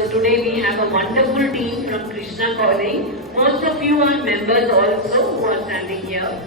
So today we have a wonderful team from Krishna Calling. Most of you are members also who are standing here.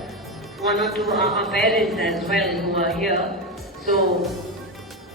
One or two are our parents as well who are here. So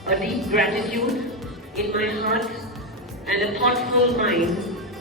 a deep gratitude in my heart and a thoughtful mind.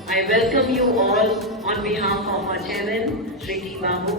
I welcome you all on behalf of our chairman, Shri T. Babu,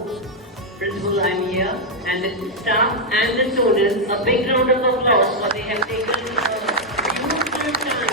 principal I'm here, and the staff and the students. A big round of applause for they have taken a beautiful time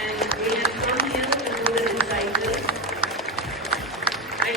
and they have come here to do the recital. I'm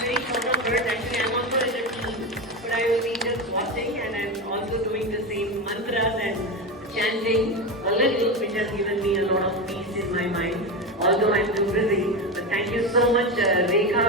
very short of words. Actually, I'm also in a team, but I will be just watching and I'm also doing the same mantras and chanting a little, which has given me a lot of peace in my mind, although I'm too busy. But thank you so much, Rekha,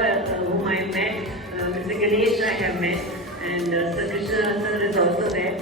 whom I met, Mr. Ganesh I have met, and Sir Krishna sir is also there.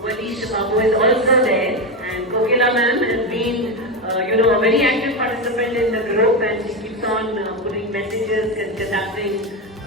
Wanish Babu is also there, and Kokila ma'am has been, a very active participant in the group, and she keeps on putting messages and conducting,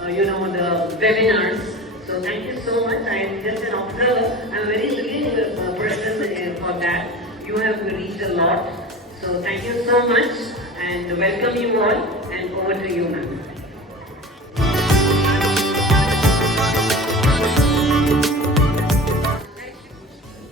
the webinars. So thank you so much. I am just an observer. I am a very living person for that. You have reached a lot. So thank you so much and welcome you all, and over to you, ma'am.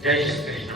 Jai Shri Krishna.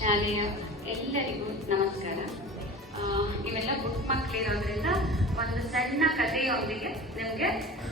ಶಾಲೆಯ ಎಲ್ಲರಿಗೂ ನಮಸ್ಕಾರ. ನೀವೆಲ್ಲ ಪುಟ್ಟ ಮಕ್ಕಳಿರೋದ್ರಿಂದ ಒಂದು ಸಣ್ಣ ಕಥೆಯೊಂದಿಗೆ ನಿಮ್ಗೆ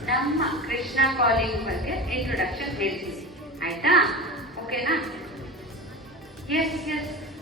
ನಮ್ಮ Krishna calling ಬಗ್ಗೆ ಇಂಟ್ರೊಡಕ್ಷನ್ ಹೇಳ್ತೀನಿ, ಆಯ್ತಾ? ಓಕೆನಾ? ಎಸ್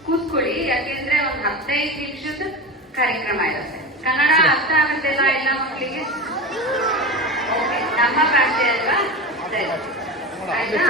ಕೂತ್ಕೊಳ್ಳಿ, ಯಾಕೆಂದ್ರೆ ಒಂದು 15 ನಿಮಿಷದ ಕಾರ್ಯಕ್ರಮ ಇರುತ್ತೆ. ಕನ್ನಡ ಅರ್ಥ ಆಗುತ್ತಿಲ್ಲ ಎಲ್ಲ ಮಕ್ಕಳಿಗೆ? ಓಕೆ, ನಮ್ಮ ಭಾಷೆ ಅಲ್ವಾ? ಸರಿ, ಆಯ್ತಾ?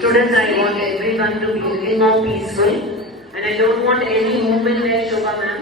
Students, I want everyone to be a little more peaceful, and I don't want any movement there, Shobha ma'am.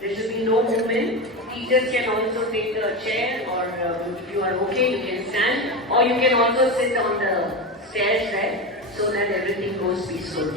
There should be no movement. Teachers can also take a chair, or if you are okay, you can stand, or you can also sit on the stairs there, so that everything goes peaceful.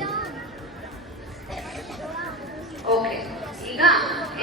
Okay, ಈಗ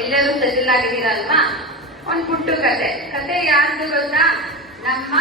ಎಲ್ಲರೂ settle ಆಗಿದ್ದೀರಲ್ವಾ? ಒಂದು ಪುಟ್ಟು ಕತೆ ಯಾರ್ದು ಗೊತ್ತಾ? ನಮ್ಮ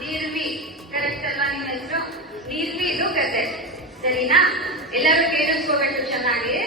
ನೀರ್ವಿ. Correct ಅಲ್ವಾ ನಿಮ್ಮ ಹೆಸರು? ನೀರ್ವಿ ಇದು ಕತೆ, ಸರಿನಾ? ಎಲ್ಲರೂ ಕೇಳಿಸ್ಕೋಬೇಕು ಚೆನ್ನಾಗಿ.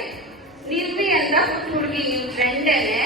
ನೀರ್ವಿ ಅಂತ ಪುಟ್ಟ ಹುಡುಗಿ, ನಿಮ್ ಫ್ರೆಂಡೇನೆ.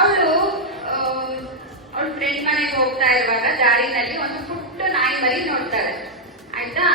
ಅವಳು ಅವಳ ಫ್ರೆಂಡ್ ಮನೆಗೆ ಹೋಗ್ತಾ ಇರುವಾಗ ದಾರಿನಲ್ಲಿ ಒಂದು ಪುಟ್ಟ ನಾಯಿ ಮರಿ ನೋಡ್ತಾಳೆ, ಆಯ್ತಾ?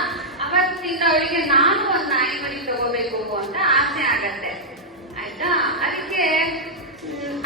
ಅವತ್ತಿಂದ ಅವಳಿಗೆ ನಾನು ಒಂದು ನಾಯಿ ಮರಿ ತಗೋಬೇಕು ಅಂತ ಆಸೆ ಆಗತ್ತೆ, ಆಯ್ತಾ? ಅದಕ್ಕೆ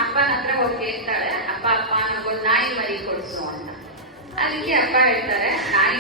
ಅಪ್ಪನ ಹತ್ರ ಹೋಗಿ ಕೇಳ್ತಾಳೆ, ಅಪ್ಪ ನನಗೊಂದು ನಾಯಿ ಮರಿ ಕೊಡ್ಸು ಅಂತ. ಅದಕ್ಕೆ ಅಪ್ಪ ಹೇಳ್ತಾರೆ, ನಾಯಿ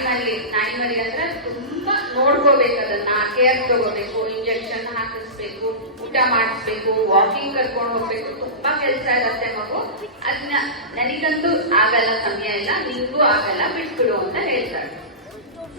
ಮರಿ ಅಂದ್ರೆ ತುಂಬಾ ನೋಡ್ಕೋಬೇಕು, ಅದನ್ನ ಕೇರ್ ತಗೋಬೇಕು, ಇಂಜೆಕ್ಷನ್ ಹಾಕಿಸ್ಬೇಕು, ಊಟ ಮಾಡಿಸ್ಬೇಕು, ವಾಕಿಂಗ್ ಕರ್ಕೊಂಡು ಹೋಗ್ಬೇಕು, ತುಂಬಾ ಕೆಲಸ ಇರತ್ತೆ ಮಗು. ಅದನ್ನ ನನಗಂತೂ ಆಗಲ್ಲ, ಸಮಯ ಇಲ್ಲ, ನಿಂಗೂ ಆಗಲ್ಲ, ಬಿಟ್ಬಿಡು ಅಂತ ಹೇಳ್ತಾಳೆ.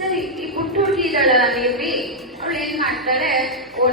ಸರಿ, ಈ ಪುಟ್ಟ ಹುಡುಗಿ ಇದ್ದಾಳಲ್ಲ ನೀವಿ, ಅವಳು ಏನ್ ಮಾಡ್ತಾಳೆ,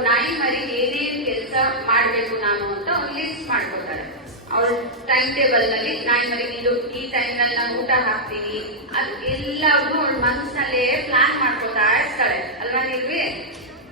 ನಾಯಿ ಮರಿಗೆ ಏನೇನ್ ಕೆಲಸ ಮಾಡ್ಬೇಕು ನಾನು ಅಂತ ಒಂದು ಲಿಸ್ಟ್ ಮಾಡ್ಕೊತಾಳೆ. ಅವಳ ಟೈಮ್ ಟೇಬಲ್ ನಲ್ಲಿ ನಾಯಿ ಮರಿಗೆ ಈ ಟೈಮ್ ನಲ್ಲಿ ನಾನು ಊಟ ಹಾಕ್ತೀನಿ, ಅದು ಎಲ್ಲವೂ ಅವಳ ಮನಸ್ಸಿನಲ್ಲೇ ಪ್ಲಾನ್ ಮಾಡ್ಕೊತಾ ಇರ್ತಾಳೆ ಅಲ್ವಾ? ನೀವಿ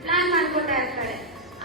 ಪ್ಲಾನ್ ಮಾಡ್ಕೊತಾ ಇರ್ತಾಳೆ.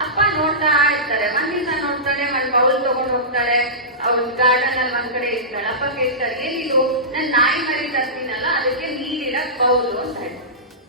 ಅಪ್ಪ ನೋಡ್ತಾ ಇರ್ತಾರೆ. ಒಂದಿನ ನೋಡ್ತಾಳೆ, ಒಂದ್ ಬೌಲ್ ತಗೊಂಡ್ ಹೋಗ್ತಾಳೆ, ಅವ್ರ ಗಾರ್ಡನ್ ಅಲ್ಲಿ ಒಂದ್ ಕಡೆ ಇರ್ತಾಳೆ. ಅಪ್ಪ ಕೇಳ್ತಾರೆ, ಏನಿದು ನನ್ ನಾಯಿ ಮರಿ ತರ್ತೀನಲ್ಲ, ಅದಕ್ಕೆ ನೀರಿಡಕ್ ಬೌಲು ಅಂತ ಹೇಳಿ.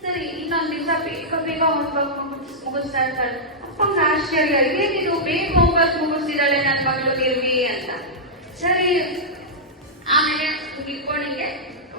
ಸರಿ, ಇನ್ನೊಂದ್ ದಿವಸ ಬೇಗ ಹೋಗ್ಬೇಕು ಮುಗಿಸ್ತಾ ಇರ್ತಾಳೆ. ಅಪ್ಪಂಗ ಆಶ್ಚರ್ಯ, ಏನಿದು ಬೇಗ ಹೋಗ್ಬೇಕು ಮುಗಿಸ್ತಿದ್ದಾಳೆ ನನ್ ಮಗಳು ನಿರ್ವಿ ಅಂತ. ಸರಿ, ಆಮೇಲೆ ಇಟ್ಕೊಂಡಿಗೆ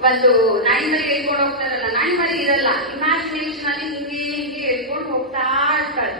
ಒಂದು ನಾಯಿ ಮರಿ ಹೇಳ್ಕೊಂಡು ಹೋಗ್ತಾರಲ್ಲ, ನಾಯಿ ಮರಿ ಇರಲ್ಲ, ಇಮ್ಯಾಜಿನೇಷನ್ ಅಲ್ಲಿ ಹಿಂಗೆ ಹೇಳ್ಕೊಂಡು ಹೋಗ್ತಾ ಇರ್ತಾಳೆ.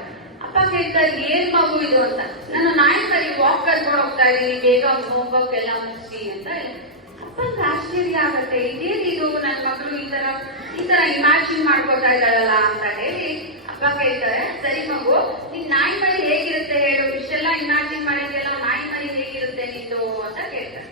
ಅಪ್ಪ ಕೇಳ್ತಾರೆ, ಏನ್ ಮಗು ಇದು ಅಂತ. ನಾನು ನಾಯಿ ಮರಿ ವಾಕ್ ಕರ್ಕೊಂಡು ಹೋಗ್ತಾ ಇದೀನಿ, ಬೇಗ ಹೋಮ್ವರ್ಕ್ ಎಲ್ಲ ಮುಗಿಸಿ ಅಂತ. ಅಪ್ಪಂಗ ಆಶ್ಚರ್ಯ ಆಗತ್ತೆ, ಇದೇನಿದು ನನ್ ಮಗಳು ಈ ತರ ಇಮ್ಯಾಜಿನ್ ಮಾಡ್ಕೊತಾ ಇದ್ದಾಳಲ್ಲ ಅಂತ ಹೇಳಿ ಅಪ್ಪ ಕೇಳ್ತಾರೆ, ಸರಿ ಮಗು, ನಿನ್ ನಾಯಿ ಮರಿ ಹೇಗಿರುತ್ತೆ ಹೇಳು, ಇಷ್ಟೆಲ್ಲ ಇಮ್ಯಾಜಿನ್ ಮಾಡಿದ್ಯಲ್ಲ, ನಾಯಿ ಮರಿ ಹೇಗಿರುತ್ತೆ ನಿಂದು ಅಂತ ಕೇಳ್ತಾರೆ.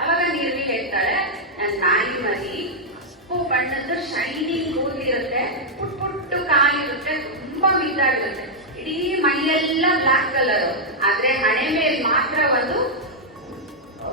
ಅವಾಗ ನಿರ್ವಿ ಹೇಳ್ತಾಳೆ, ನನ್ ನಾಯಿ ಬಣ್ಣದ ಶೈನಿಂಗ್ ಕೂದಲಿರುತ್ತೆ, ಪುಟ್ ಪುಟ್ಟು ಕಾಲಿರುತ್ತೆ, ತುಂಬಾ ಮಿದ್ದಾಗಿರುತ್ತೆ. ಇಡೀ ಮೈಯೆಲ್ಲ ಬ್ಲಾಕ್ ಕಲರ್, ಆದ್ರೆ ಹಣೆ ಮೇಲೆ ಮಾತ್ರ ಒಂದು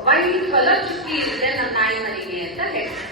ವೈಟ್ ಕಲರ್ ಚುಕ್ಕಿ ಇರುತ್ತೆ ನನ್ನ ನಾಯಿ ಮರಿಗೆ ಅಂತ ಹೇಳ್ತಾರೆ.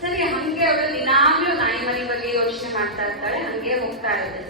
ಸರಿ, ಹಂಗೆ ಅವಳು ದಿನಾಗ್ಲೂ ನಾಯಿ ಮರಿ ಬಗ್ಗೆ ಯೋಚನೆ ಮಾಡ್ತಾ ಇರ್ತಾಳೆ, ಹಂಗೆ ಹೋಗ್ತಾ ಇರುತ್ತೆ.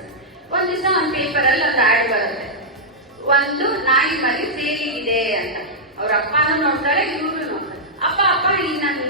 ಒಂದ್ ದಿವಸ ಒಂದ್ ಪೇಪರ್ ಅಲ್ಲಿ ಒಂದು ಆಡ್ ಬರುತ್ತೆ, ಒಂದು ನಾಯಿ ಮರಿ ಸೇಲಿಗಿದೆ ಅಂತ. ಅವ್ರ ಅಪ್ಪನೂ ನೋಡ್ತಾಳೆ, ಇವ್ರು ನೋಡ್ತಾರೆ. ಅಪ್ಪ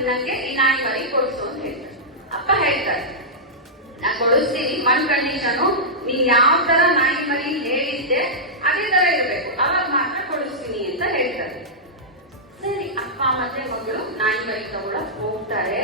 ನಂಗೆ ಈ ನಾಯಿ ಮರಿ ಕೊಡ್ಸು ಅಂತ ಹೇಳ್ತಾರೆ. ಅಪ್ಪ ಹೇಳ್ತಾರೆ, ನಾ ಕೊಡಿಸ್ತೀನಿ, ಒಂದ್ ಕಂಡೀಷನು, ನೀನ್ ಯಾವ ತರ ನಾಯಿ ಮರಿ ಹೇಳಿದ್ದೆ ಅದೇ ತರ ಇರ್ಬೇಕು, ಅವಾಗ ಮಾತ್ರ ಕೊಡಿಸ್ತೀನಿ ಅಂತ ಹೇಳ್ತಾರೆ. ಸರಿ, ಅಪ್ಪ ಮತ್ತೆ ಮಗಳು ನಾಯಿ ಮರಿ ತಗೊಳಕ್ ಹೋಗ್ತಾರೆ,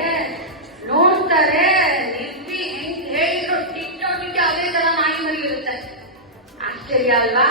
ನೋಡ್ತಾರೆ ನಿರ್ವಿ ಹೆಂಗ್ ಹೇಳಿದ್ರು ಟಿಕ್ ಅದೇ ತರ ನಾಯಿ ಮರಿ ಇರುತ್ತೆ. ಆಶ್ಚರ್ಯ ಅಲ್ವಾ?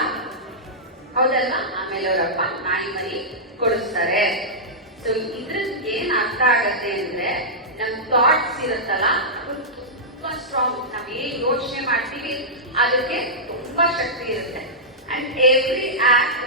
ಹೌದಲ್ವಾ? ಆಮೇಲೆ ಅವರಪ್ಪ ನಾಯಿ ಮರಿ ಕೊಡಿಸ್ತಾರೆ. ಸೊ ಇದ್ರದ್ದು ಏನ್ ಅರ್ಥ ಆಗತ್ತೆ ಅಂದ್ರೆ, ನಮ್ ಥಾಟ್ಸ್ ಇರುತ್ತಲ್ಲ ಅದು ತುಂಬಾ ಸ್ಟ್ರಾಂಗ್. ನಾವ್ ಏನ್ ಯೋಚನೆ ಮಾಡ್ತೀವಿ ಅದಕ್ಕೆ ತುಂಬಾ ಶಕ್ತಿ ಇರುತ್ತೆ. And every act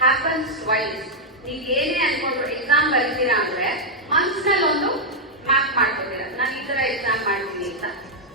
happens twice. ನೀವ್ ಏನೇ ಅನ್ಕೊಂಡ್ರು, ಎಕ್ಸಾಮ್ ಬರೀತೀರಾ ಅಂದ್ರೆ ಮನ್ಸಿನಲ್ಲಿ ಒಂದು ಮ್ಯಾಪ್ ಮಾಡ್ಕೊತೀರಾ, ನಾನು ಈ ತರ ಎಕ್ಸಾಮ್ ಮಾಡ್ತೀನಿ ಅಂತ,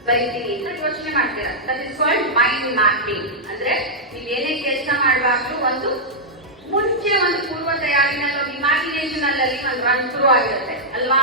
ಬರೀತೀನಿ ಅಂತ ಯೋಚನೆ ಮಾಡ್ತೀರಾ. That is called mind mapping. ಅಂದ್ರೆ ನೀವ್ ಏನೇ ಕೆಲಸ ಮಾಡುವಾಗ್ಲೂ ಒಂದು ಮುಂಚೆ ಒಂದು ಪೂರ್ವ ತಯಾರಿನಲ್ಲಿ ಒಂದು ಇಮ್ಯಾಜಿನೇಷನ್ ಅಲ್ಲಿ ಒಂದು ರನ್ ಶುರು ಆಗಿರುತ್ತೆ ಅಲ್ವಾ?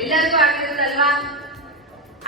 ಎಲ್ಲರಿಗೂ ಆಗಿರುತ್ತಲ್ವಾ?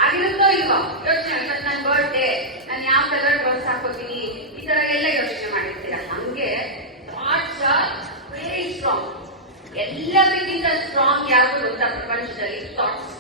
ಆಗಿರುತ್ತೋ ಇಲ್ವಾ? ಯೋಚನೆ, ನನ್ನ ಬರ್ಡೇ, ನಾನು ಯಾವ ಕಲರ್ ಡ್ರೆಸ್ ಹಾಕೋತೀನಿ, ಈ ತರ ಎಲ್ಲ ಯೋಚನೆ ಮಾಡಿರ್ತೀರ. ಹಂಗೆ ಥಾಟ್ಸ್ ಆರ್ ವೆರಿ ಸ್ಟ್ರಾಂಗ್. ಎಲ್ಲದಕ್ಕಿಂತ ಸ್ಟ್ರಾಂಗ್ ಯಾವುದು ಗೊತ್ತಾ ಪ್ರಪಂಚದಲ್ಲಿ? ಥಾಟ್ಸ್.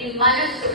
ನಿಮ್ ಮನಸ್ಸು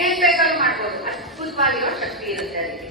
ಏನ್ ಬೇಕಾದ್ರೂ ಮಾಡ್ಬೋದು, ಅದ್ಭುತವಾಗಿರೋ ಶಕ್ತಿ ಇರುತ್ತೆ ಅದಕ್ಕೆ.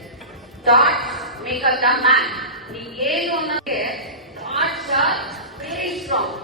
Thoughts make up the man. ನೀವ್ ಏನು ಅನ್ನೋಕೆ ಥಾಟ್ಸ್ ಆರ್ ವೆರಿ ಸ್ಟ್ರಾಂಗ್.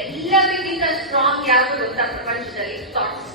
ಎಲ್ಲದಕ್ಕಿಂತ ಸ್ಟ್ರಾಂಗ್ ಯಾವುದು ಗೊತ್ತಾ ಪ್ರಪಂಚದಲ್ಲಿ? ಥಾಟ್ಸ್.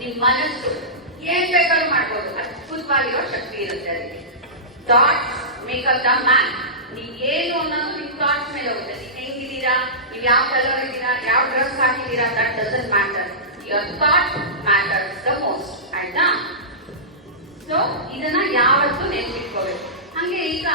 ನಿಮ್ ಮನಸ್ಸು ಏನ್ ಬೇಕಾದ್ರೂ ಮಾಡ್ಬೋದು, ಅದ್ಭುತವಾಗಿರೋ ಶಕ್ತಿ ಇರುತ್ತೆ ಅದಕ್ಕೆ. Thoughts make up the man. ನೀವ್ ಏನು ಅನ್ನೋದು ನಿಮ್ ಥಾಟ್ಸ್ ಮೇಲೆ ಹೋಗುತ್ತೆ. ನೀವ್ ಹೆಂಗಿದ್ದೀರಾ, ನೀವ್ ಯಾವ ಕಲರ್ ಇದ್ದೀರಾ, ಯಾವ ಡ್ರೆಸ್ ಹಾಕಿದ್ದೀರಾ, that doesn't matter. Your thought matters the most. ಆಯ್ತಾ? ಸೊ ಇದನ್ನ ಯಾವತ್ತೂ ನೆನ್ಪಿಟ್ಕೋಬೇಕು. ಹಂಗೆ ಈಗ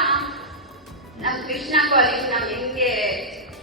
ನಮ್ ಕೃಷ್ಣ ಕಾಲೇಜ್ ನಾವ್ ಹೆಂಗೆ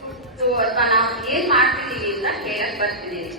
ಹುಟ್ಟು ಅಥವಾ ನಾವು ಏನ್ ಮಾಡ್ತಿದೀವಿ ಅಂತ ಕೇಳಕ್ ಬರ್ತಿದೀವಿ.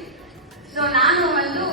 ಸೊ ನಾನು ಒಂದು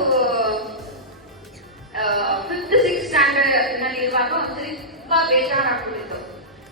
5th 6th ಸ್ಟ್ಯಾಂಡರ್ಡ್ ನಲ್ಲಿ ಇರುವಾಗ ಒಂದ್ಸರಿ ತುಂಬಾ ಬೇಜಾರಾಗ್ಬಿಟ್ಟಿತ್ತು.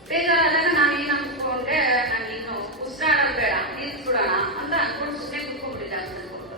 ಬೇಜಾರಾದಾಗ ನಾನೇನ್ ಅನ್ಕೊಂಡೆ, ನಾನೇನು ಉಸಿರಾಡೋದು ಬೇಡ, ನಿಲ್ಸ್ಬಿಡೋಣ ಅಂತ ಅನ್ಕೊಂಡು ಸುಮ್ಮನೆ ಕುತ್ಕೊಂಡ್ಬಿಟ್ಟಿದ್ದೆ. ಅನ್ಕೊಂಡು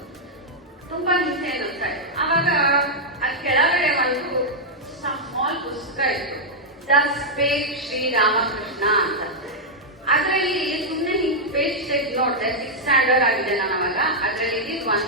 ತುಂಬಾ ಹಿಂಸೆ ಅನ್ನಿಸ್ತಾ ಇತ್ತು. ಅವಾಗ ಅದ್ ಕೆಳಗಡೆ ಒಂದು ಸ್ಮಾಲ್ ಪುಸ್ತಕ ಇತ್ತು, ದಸ್ ಪೇಜ್ ಶ್ರೀರಾಮಕೃಷ್ಣ ಅಂತ. ಅದರಲ್ಲಿ ಸುಮ್ಮನೆ ನೀವು ಪೇಜ್ ತೆಗೆದು ನೋಡಿದೆ, 6th ಸ್ಟ್ಯಾಂಡರ್ಡ್ ಆಗಿದೆ ನಾನು ಅವಾಗ. ಅದರಲ್ಲಿ one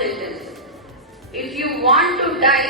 sentence, if you want to die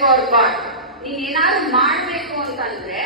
for God. ನೀನ್ ಏನಾದ್ರು ಮಾಡ್ಬೇಕು ಅಂತಂದ್ರೆ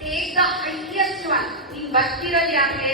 ಟೇಕ್ ದ ಹೈಯೆಸ್ಟ್ ಒನ್. ನೀನ್ ಬರ್ತಿರೋದು ಯಾಕೆ,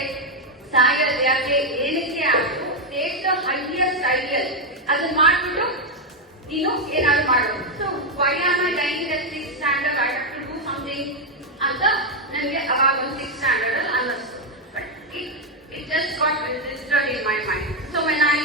ಸಾಯೋದು ಯಾಕೆ, ಏನಕ್ಕೆ ಆಯ್ತು, ಟೇಕ್ ದ ಹೈಯೆಸ್ಟ್ ಐಡಿಯಲ್. ಅದನ್ನ ಮಾಡ್ಬಿಟ್ಟು ನೀನು ಏನಾದ್ರು ಮಾಡು. So why am I dying at 6th standard, I have to do something ಅಂತ ನನಗೆ ಅವಾಗ ಒಂದು 6th ಸ್ಟ್ಯಾಂಡರ್ಡ್ ಅಲ್ಲಿ ಅನ್ನಿಸ್ತು. But it just got registered in my mind. So when I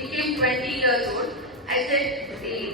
became 20 years old, I said,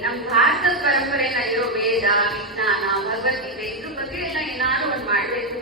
ನಮ್ಮ ಭಾರತದ ಪರಂಪರೆನಲ್ಲಿರೋ ವೇದ, ವಿಜ್ಞಾನ, ಭಗವದ್ಗೀತೆ ಇದ್ರ ಬಗ್ಗೆ ಎಲ್ಲ ಏನಾದ್ರು ಒಂದು ಮಾಡ್ಬೇಕು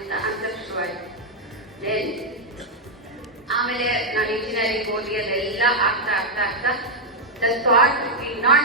ಅಂತ ಅನ್ಸಕ್ ಶುರುವಾಯ್ತು. ದೆನ್ ಆಮೇಲೆ ನಾನು ಇಂಜಿನಿಯರಿಂಗ್ ಓದಿ ಅದೆಲ್ಲ ಆಗ್ತಾ the thought did not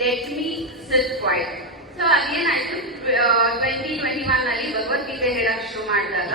let me sit quiet. So ಅದೇನಾಯ್ತು, 2021 ನಲ್ಲಿ ಭಗವದ್ಗೀತೆ ಹೇಳಕ್ ಶುರು ಮಾಡಿದಾಗ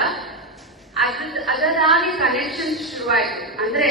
ಅದರಾಗಿ ಕನೆಕ್ಷನ್ ಶುರುವಾಯ್ತು. ಅಂದ್ರೆ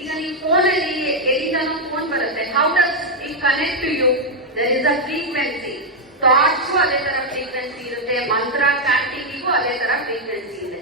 ಈಗ ನೀವು ಫೋನಲ್ಲಿ ಎಲ್ಲಿಂದನೂ ಫೋನ್ ಬರುತ್ತೆ, how does it connect to you? There is a frequency. ಥಾಟ್ಸ್ಗೂ ಅದೇ ತರ ಫ್ರೀಕ್ವೆನ್ಸಿ ಇರುತ್ತೆ, ಮಂತ್ರ ಚಾಂಟಿಂಗಿಗೂ ಅದೇ ತರ ಫ್ರೀಕ್ವೆನ್ಸಿ ಇದೆ.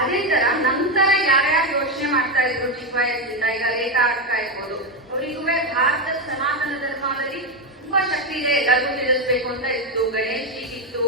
ಅದೇ ತರ ನಂತರ ಯಾರ್ಯಾರು ಯೋಚನೆ ಮಾಡ್ತಾ ಇದ್ರು ಚಿಕ್ಕ ವಯಸ್ಸಿಂದ, ಈಗ ಲೇಖ ಆಗ್ತಾ ಇರ್ಬೋದು, ಅವರಿಗೂ ಭಾರತದ ಸನಾತನ ಧರ್ಮದಲ್ಲಿ ತುಂಬಾ ಶಕ್ತಿ ಇದೆ, ಎಲ್ಲರಿಗೂ ತಿಳಿಸ್ಬೇಕು ಅಂತ ಇತ್ತು. ಗಣೇಶ್ ಇತ್ತು,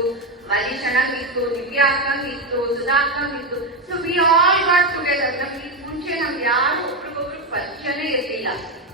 ವಲಿಶಣಂಗ್ ಇತ್ತು, ದಿವ್ಯಾ ಅಕ್ಕಂಗ್ ಇತ್ತು, ಸುಧಾ ಅಕ್ಕಂಗ್ ಇತ್ತು. So we all got together. ನಮ್ಗೆ ಮುಂಚೆ ನಮ್ಗೆ ಯಾರು ಒಬ್ರಿಗೊಬ್ರು ಪರಿಚಯನೇ ಇರ್ಲಿಲ್ಲ.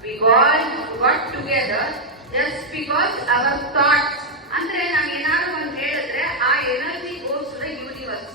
We all got together just because our thoughts. ಅಂದ್ರೆ ನಾವ್ ಏನಾದ್ರು ಒಂದ್ ಹೇಳಿದ್ರೆ ಆ energy goes to the universe.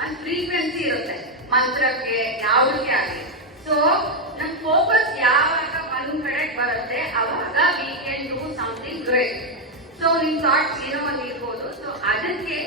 ಒಂದ್ ಫ್ರೀಕ್ವೆನ್ಸಿ ಇರುತ್ತೆ ಮಂತ್ರಕ್ಕೆ, ಯಾವುದಕ್ಕೆ ಆಗಲಿ. ಸೊ ನಮ್ ಫೋಕಸ್ ಯಾವಾಗ ಒಂದ್ ಕಡೆ ಬರುತ್ತೆ ಅವಾಗ we can do something great. So ನಿಮ್ ಥಾಟ್ಸ್ ಏನೋ ಒಂದ್ ಇರ್ಬೋದು. ಸೊ ಅದಕ್ಕೆ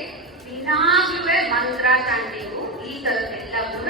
ದಿನಾಗ್ಲೂ ಮಂತ್ರ ಚಾಂಟಿಂಗು ಈ ತರದ್ದೆಲ್ಲವೂ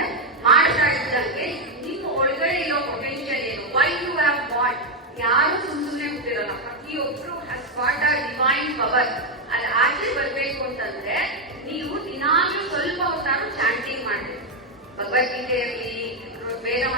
ಮಾಡ್ತಾ ಇದ್ದಂಗೆ ನಿಮ್ಮ ಒಳಗಡೆ ಇರೋ ಪೊಟೆನ್ಶಿಯಲ್ ಏನು, ವೈ ಯು ಹ್ಯಾವ್ ವಾಟ್,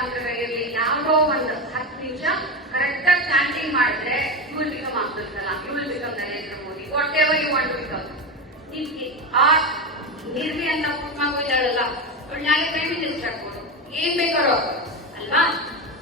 ಮಂತ್ರಗಳಿರ್ಲಿ, ಯಾವುದೋ ಒಂದು 10 ನಿಮಿಷ ಕರೆಕ್ಟ್ ಆಗಿ ಚಾಂಟಿಂಗ್ ಮಾಡಿದ್ರೆ you will become Abdul Kalam, you will become Narendra Modi, whatever you want to become. ಆ ನಿರ್ವಿ ಅಂತ ಮಗು ಇದ್ದಾಳಲ್ಲ, ಅವಳು ನಾಳೆ ಪ್ರೈಮ್ ಮಿನಿಸ್ಟರ್ ಆಗ್ಬೋದು, ಏನ್ ಬೇಕಾರೋ ಅಲ್ವಾ.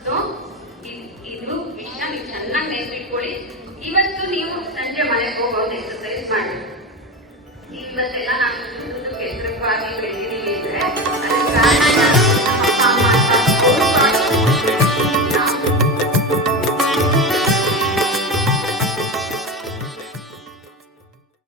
ಸೊ ಇದು ವಿಷಯ ನೀವು ಚೆನ್ನಾಗಿ ನೆನ್ಪಿಟ್ಕೊಳ್ಳಿ. ಇವತ್ತು ನೀವು ಸಂಜೆ ಮನೆಗೆ ಹೋಗೋದು ಎಕ್ಸರ್ಸೈಸ್ ಮಾಡಿ. ಇವತ್ತೆಲ್ಲ